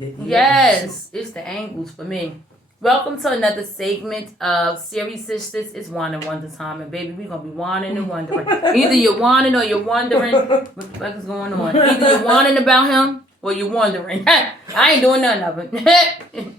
Yes, it's the angles for me. Welcome to another segment of Series Sisters. It's Wine and Wonder time, and baby, we're gonna be whining and wondering. Either you're whining or you're wondering what the fuck is going on. Either you're whining about him or you're wondering. I ain't doing none of it.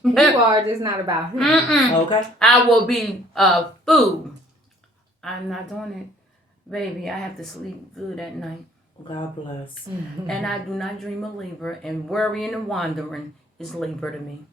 You are just not about him. Okay. I will be a fool. I'm not doing it, baby. I have to sleep good at night. God bless. And I do not dream of labor, and worrying and wandering is labor to me.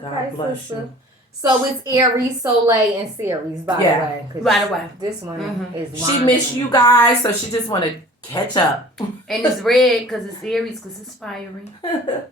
God bless you. So it's Aries, Soleil, and Ceres, by the way. By the way. This one is She missed you guys, so she just want to catch up. And it's red because it's Aries, because it's fiery. So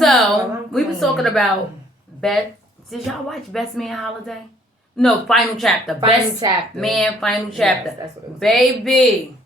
So, we was talking about Beth. Did y'all watch Best Man Holiday? No, Final Chapter. Final Chapter. Man, Final Chapter. Yes, that's what it was. Baby,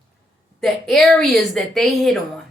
the areas that they hit on.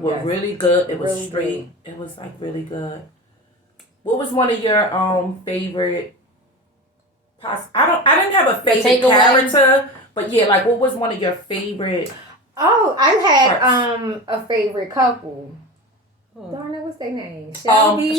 were really good. It was Really straight. It was like really good. What was one of your favorite? I didn't have a favorite character, but yeah, like what was one of your favorite? Oh, I had parts? a favorite couple. Darn it, what's their name? Shelby.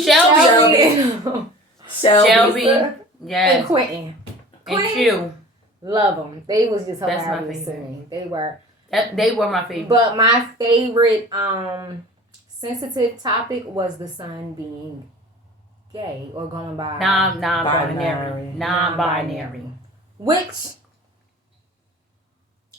Shelby. Yes. And Quentin. And Q. Love them. They was just That's my hilarious to favorite. me. They were. They were my favorite. But my favorite sensitive topic was the son being gay or going by Non-binary. Binary. Non-binary. which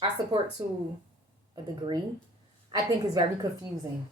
I support to a degree. I think it's very confusing.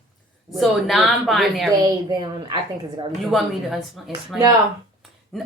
So non-binary. With they, them, I think it's very confusing. You want me to explain? No.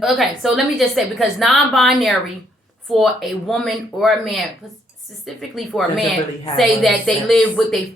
Okay, so let me just say, because non-binary for a woman or a man, specifically for a Doesn't man, really have say a that they sex. live with their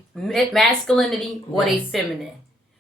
masculinity or Yes. they feminine.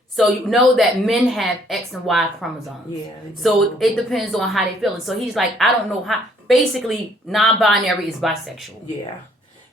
So you know that men have X and Y chromosomes. Yeah. they So do. it depends on how they feeling. So he's like, I don't know how. Basically, non-binary is bisexual. Yeah.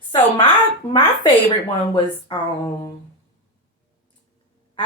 So my favorite one was I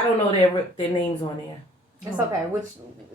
don't know their names on there. It's okay. Which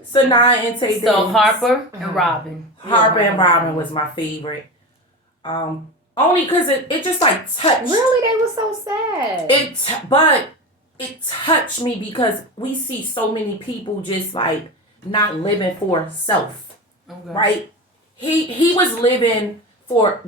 Sanaa and Tay So Diggs. Harper and Robin. Harper and Robin was my favorite. Only because it just like touched. really they were so sad. But it touched me because we see so many people just like not living for self, right? He was living for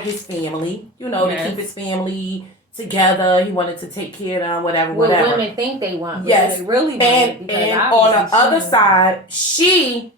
his family, to Yes. keep his family together. He wanted to take care of them, whatever. What women think they want, but Yes. they really want And it, because on the obviously other she- side, she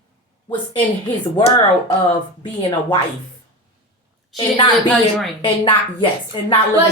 was in his world of being a wife. She didn't live her dream. and not But living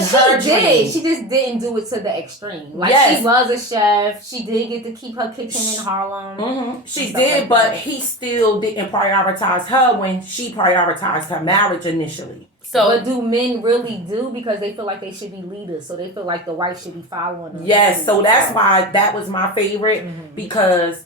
she her did. dream. She just didn't do it to the extreme. Like Yes. she was a chef. She did get to keep her kitchen in Harlem. Mm-hmm. She Stuff did, like but that. he still didn't prioritize her when she prioritized her marriage initially. So But do men really do? Because they feel like they should be leaders, so they feel like the wife should be following them. Yes, so that's why that was my favorite because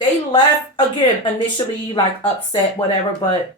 they left again initially like upset, whatever, but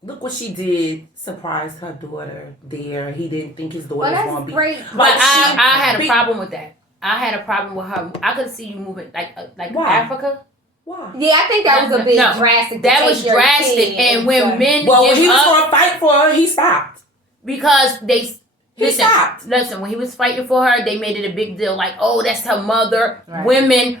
look what she did. Surprised her daughter there. He didn't think his daughter Well, was that's gonna be. great. But Like, I had a be- problem with that. I had a problem with her. I could see you moving like Why? Africa. Why? Yeah, I think that was a bit No, drastic. to That take was your drastic. kid And when men Well, when give he was up, gonna fight for her, he stopped. because they He stopped. listen, when he was fighting for her, they made it a big deal. Like, oh, that's her mother. Right. Women.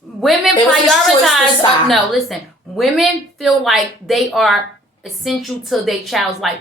Women It was his choice to prioritize. stop. No, listen. Women feel like they are essential to their child's life.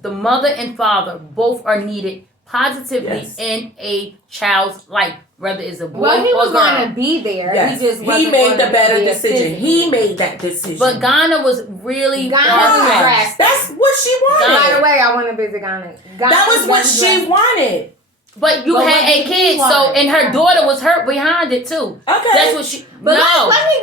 The mother and father both are needed positively Yes. in a child's life, whether it's a boy Well, he or was girl. going to be there. Yes. He just He wasn't made gonna the be better there decision. physically. He made that decision. But Ghana was really Ghana wrong. was drastic. That's what she wanted. By the way, I want to visit Ghana. That was what she wanted. But you But had what a did he kid, so want? and her daughter was hurt behind it too. Okay. That's what she. But no, let me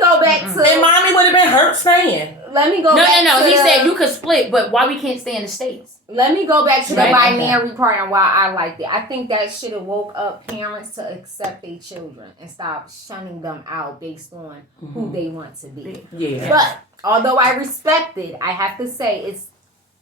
go back to. And mommy would have been hurt staying. Let me go no, back no. to He the- said you could split, but why we can't stay in the States? Let me go back to the Right. binary part and why I liked it. I think that should have woke up parents to accept their children and stop shunning them out based on who they want to be. Yeah. But although I respect it, I have to say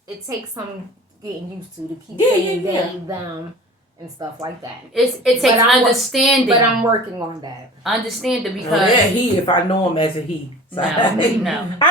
it takes some getting used to keep saying they, them, and stuff like that. It takes But I'm- understanding. But I'm working on that. Understanding Oh, because yeah, he, if I know him as a he. So, no. I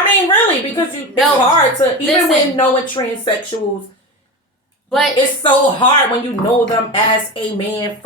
mean, really, because it's hard to, even Listen. when knowing transsexuals, But it's so hard when you know them as a man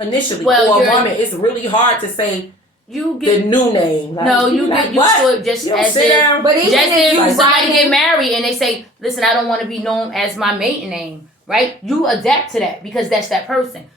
initially, Well, or a you're- woman. It's really hard to say you the get new name. Like, no, you like, get used what? to it just You don't as sit if. down. But even Just if if you somebody writing- get married and they say, "Listen, I don't want to be known as my maiden name," right? You adapt to that because that's that person.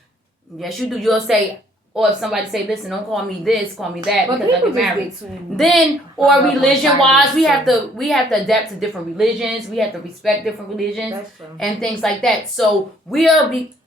Yes, you do. You'll say, or if somebody say, "Listen, don't call me this, call me that," But because I people get just married. get too. Then, or hung up on religion wise, titles, we have to adapt to different religions. We have to respect different religions That's true. and things like that. So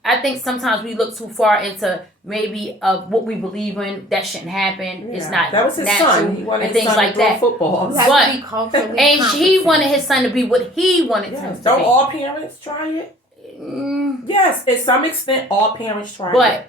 I think sometimes we look too far into maybe what we believe in that shouldn't happen. It's Yeah. not That was his natural son. He wanted and his things son like to throw that. football. You have But- to be culturally And he competent. wanted his son to be what he wanted him Yes. to Don't be. all parents try it? Mm, Yes, to some extent, all parents try it. but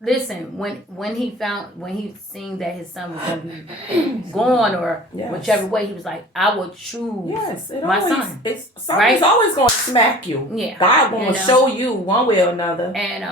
listen, when he seen that his son was gonna be gone or Yes. whichever way, he was like, I would choose Yes, it my always, son. It's something's Right? always going to smack you. Yeah. God going You to know? show you one way or another. And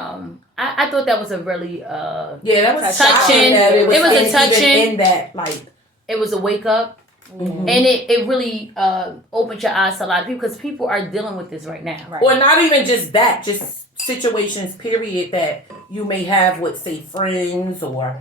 I thought that was a really Yeah, that was Touching. shocking that It was a even touching- in that, like, it was a wake up. mhm. And it really opened your eyes to a lot of people because people are dealing with this right now. Right. or not even just that, just situations, period, that you may have with, say, friends or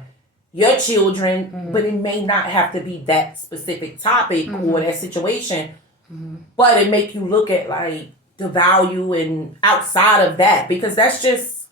your children, Mhm. but it may not have to be that specific topic or Mhm. that situation, Mhm. but it make you look at, like, the value and outside of that, because that's just,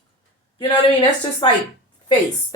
you know what I mean? That's just, like, face.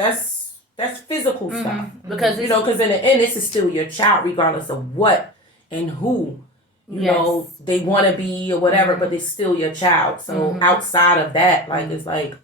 That's physical stuff. Mhm. Because You know, because in the end, this is still your child, regardless of what and who, you Yes. know, they want to be or whatever, but it's still your child. So Mhm. outside of that, like, it's like,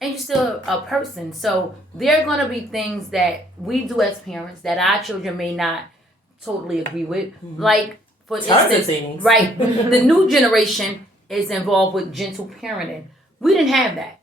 and you're still a person. So there are going to be things that we do as parents that our children may not totally agree with. Mhm. Like, for tons of instance, things. right, the new generation is involved with gentle parenting. We didn't have that.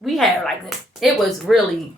We had, like, it was really,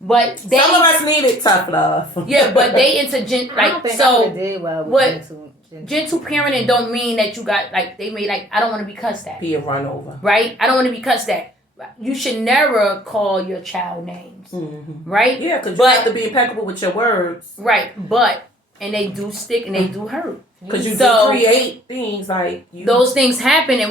but they, Some of us needed tough love. yeah, but they into I don't like, think I so would've did well with what- gentle- gentle parenting don't mean that you got, like, they made, like, I don't want to be cussed at. Be a run over. Right? I don't want to be cussed at. You should never call your child names. Mm-hmm. Right? Yeah, because you But- have to be impeccable with your words. Right. But, and they do stick and they do hurt. Because you So- do create things like you. Those things happen and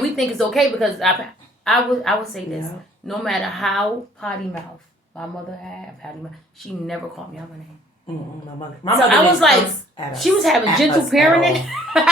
we think it's okay because I would say this. Yeah. No matter how potty mouth my mother had, potty mouth, she never called me out my name. My mother. So I was didn't like, curse at us. She was having At gentle us at parenting. all.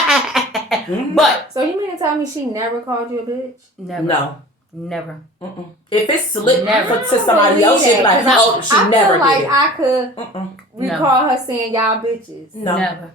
Mhm. But So you mean to tell me she never called you a bitch? never. No. Never. Mm-mm. If it slipped Never. to somebody else, she'd be like, oh, she I never feel like did it. I could Mm-mm. recall her saying y'all bitches. No.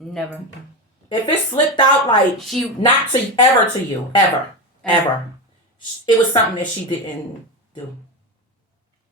Never. If it slipped out, like, She not to you, ever. It was something that she didn't do.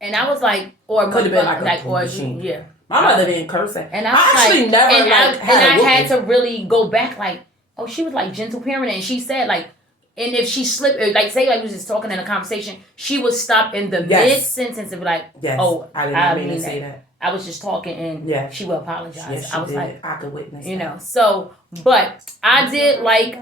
and I was like, or Could have been like a or machine. yeah. My mother didn't curse at. And I I was actually like, never and like I had had a to really go back, like, oh, she was like gentle parenting, and she said like, and if she slipped, like say like we was just talking in a conversation, she would stop in the Yes. mid sentence and be like, Yes. oh, I I didn't mean mean to say that. I was just talking, and Yeah. she would apologize. Yes, she I was did. like, I could witness. you that. know, so but I did like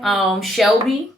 Shelby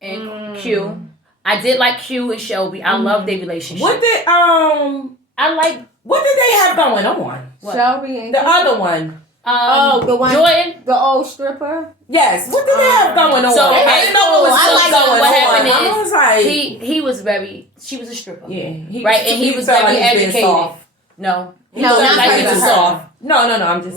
and Q. I did like Q and Shelby. I love their relationship. What did I like what did they have going on? What? Shelby and The other one. Oh, the one- Jordan. the old stripper. Yes. What did they have going on? So, I didn't know what was I like going what on. happened I is was like, He was very. She was a stripper. yeah, he Right, and he was felt very like he was being educated. soft. No, He No, felt not like because he of was her. soft. No. I'm just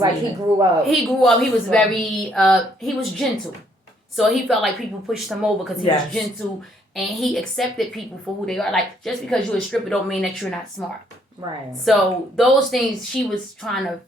Like saying. he grew up. he grew up. He was very. He was gentle, so he felt like people pushed him over because he Yes. was gentle and he accepted people for who they are. Like just because you're a stripper don't mean that you're not smart. Right. So those things she was trying to.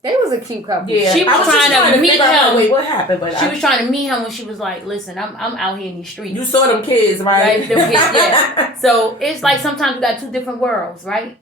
They was a cute couple. Yeah, She was I just trying to meet figure out, him. Wait, what happened? But She was trying to meet him when she was like, "Listen, I'm out here in these streets." You saw them kids, right? Right, them kids, yeah. So it's like sometimes we got two different worlds, right?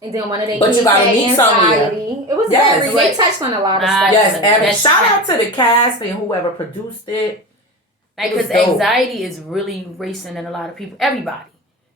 And then one of their But you kids gotta had meet somewhere. anxiety. It was Yes. very. They touched on a lot of Ah, stuff. Yes, Evan. That's Shout right. out to the cast and whoever produced it. Like, It was because dope. anxiety is really racing in a lot of people.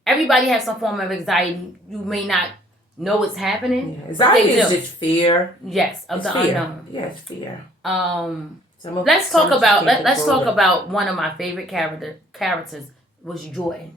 Everybody has some form of anxiety. You may not know it's happening. Yeah. Anxiety They is do. just fear. Yes, of It's the fear. unknown. Yeah, it's fear. Let's talk about let's talk about. about one of my favorite characters was Jordan.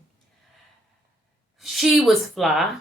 She was fly,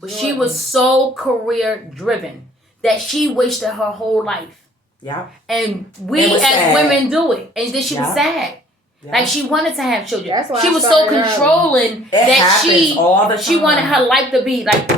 but she Jordan. was so career driven that she wasted her whole life. Yeah. And we It was as sad. women do it. And then she was Yeah. sad. Yeah. Like she wanted to have children. That's why She I was so started early. controlling It that happens all the time. she wanted her life to be like.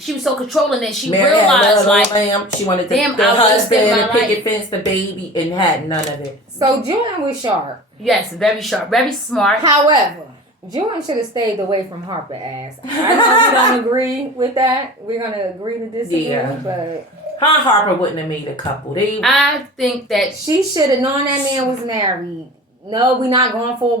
She was so controlling that she Mary realized had like, lamb. She wanted damn, the I wasted husband, my the picket life. fence, the baby, and had none of it. So Jordan was sharp. yes, very sharp, very smart. However, Jordan should have stayed away from Harper ass. I know we don't agree with that. We're gonna agree to disagree, Yeah. but Her and Harper wouldn't have made a couple. I think that she should have known that man was married. No, we not going for a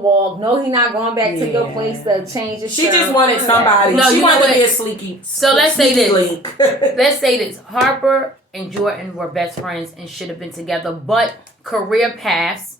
walk. No, he not going back to your Yeah. place to change his She shirt. just wanted somebody. No, she you know wanted to what? be a sleeky. So let's say sneaky this. link. Let's say this: Harper and Jordan were best friends and should have been together, but career paths.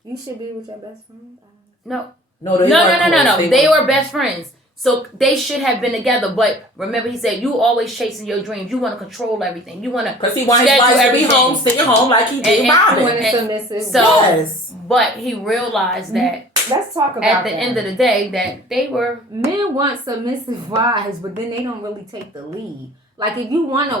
You should be with your best friend. No, No, they no, weren't no, no, no, close. no. They were best friends. So they should have been together. But remember, he said, you always chasing your dreams. You want to control everything. You want to. Because he wanted his wife to be home, sitting home like he did And- Robin. Doing it submissive. So- Yes. But he realized that Let's talk about at the that. end of the day, that they were. Men want submissive wives, but then they don't really take the lead. Like if you want a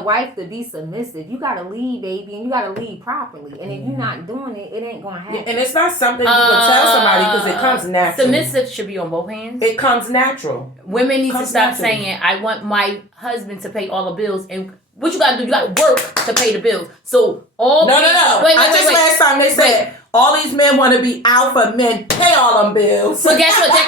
wife to be submissive, you gotta lead, baby, and you gotta lead properly. And if you're not doing it, it ain't gonna happen. Yeah, and it's not something you can tell somebody because it comes natural. Submissive should be on both hands. It comes natural. Women need to Comes stop naturally. saying, I want my husband to pay all the bills. And what you got to do, you got to work to pay the bills. So all No. Wait, I just read something. They said all these men want to be alpha men, pay all them bills. So guess what? That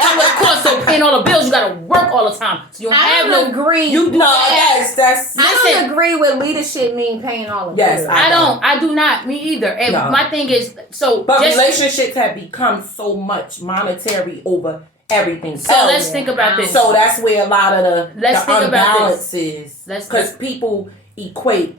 comes with a cost. So paying all the bills, you got to work all the time. So you don't I have don't no. agree. You do No, not. that's I Listen. don't agree with leadership mean paying all of Yes, bills. I don't. I do not. Me either. And No. my thing is, so but just relationships have become so much monetary over everything. so else. let's think about this. So that's where a lot of the Let's think about unbalance this. is. Let's Because people equate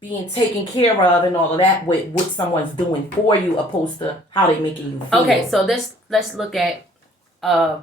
being taken care of and all of that with what someone's doing for you opposed to how they making you feel. Okay, so let's look at a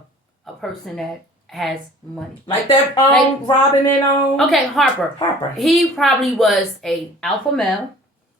person that has money. like that Robin and Okay, Harper. Harper. He probably was a alpha male,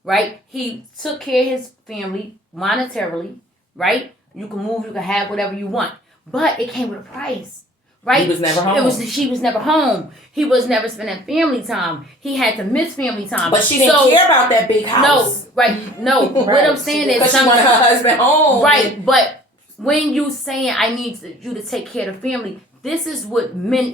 right? He took care of his family monetarily, right? You can move, you can have whatever you want, but it came with a price, right? He was never home. She was never home. He was never spending family time. He had to miss family time. But she didn't care about that big house. No, right? No. What I'm saying is, Because she wanted her husband home. right? But when you saying I need you to take care of the family, this is what men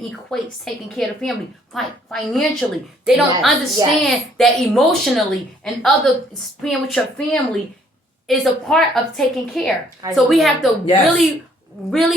equates taking care of the family financially. They don't Yes, understand that emotionally and other being with your family is a part of taking care. So we have to Yes. really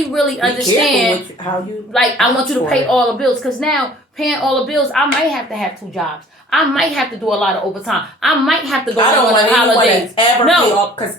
Be understand. careful with how you. Like I want you to for pay it. all the bills because now paying all the bills, I might have to have 2 jobs. I might have to do a lot of overtime. I might have to go I don't on want anyone holidays. to ever No. pay off because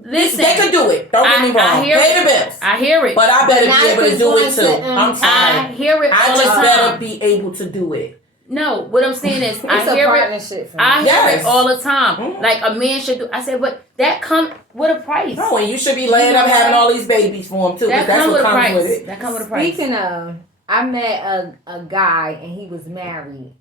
Listen, they could do it. Don't get me wrong. I hear Pay it. the bills. I hear it. But I better But be able to not do it going too. to, I'm I sorry. hear it I all just the better time. be able to do it. No, what I'm saying is, It's I a hear it. partnership for me. I hear Yes. it all the time. Mhm. Like a man should do. I said, but that come with a price. No, and you should be laying up having all these babies for him too. that Because that's come what with a comes price. with it. That come with a price. Speaking of, I met a guy and he was married,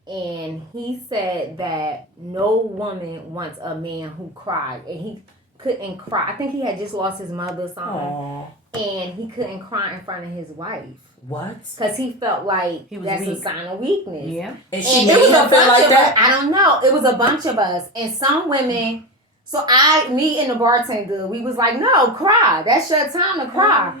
and he said that no woman wants a man who cried, and he couldn't cry. I think he had just lost his mother or something, Aw, and he couldn't cry in front of his wife what? because he felt like He was that's a weak. sign of weakness. Yeah. And she And made it was him a feel bunch like of that. us. I don't know. It was a bunch of us, and some women. So me and the bartender, we was like, no, cry. That's your time to cry. Oh,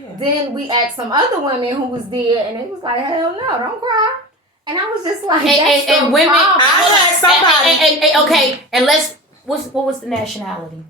yeah. Then we asked some other women who was there, and they was like, hell no, don't cry. And I was just like, that's the and women. problem. I had somebody. And okay, and let's. What was the nationality?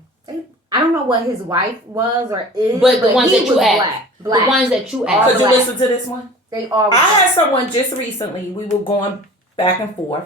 I don't know what his wife was or is, But the ones he that you was asked. black. The ones that you All asked. Could you black. listen to this one? They all was I black. had someone just recently. We were going back and forth,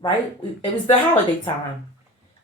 right? It was the holiday time.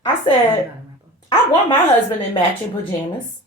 I said, I want my husband in matching pajamas.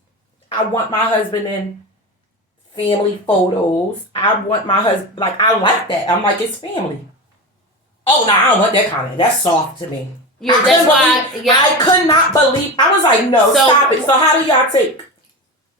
I want my husband in family photos. I want my husband, like, I like that. I'm like, it's family. Oh, no, I don't want that kind of. That's soft to me. Yeah, I that's couldn't why. believe- Yeah. I could not believe. I was like, no, So- stop it. So how do y'all take?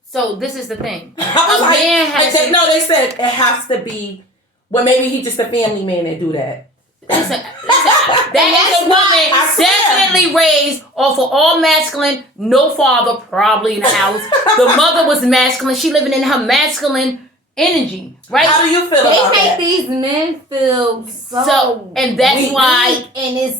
So this is the thing. I was A like, man has to- they said it has to be. Well, maybe he just a family man that do that. Listen, that is a woman I swear. definitely raised off of all masculine, no father probably in the house. The mother was masculine. She living in her masculine energy, right? How do you feel They about make that? these men men feel so and that's weak. why. and it's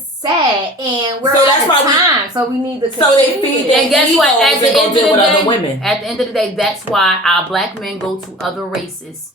sad, and we're So out that's of why time, so we need to. So they continue feed it. And guess what? At the Egos and go end of deal the with other day, women. at the end of the day, that's why our black men go to other races.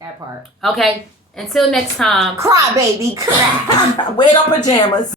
That part. Okay. Until next time. Cry, baby, cry. Wear them pajamas.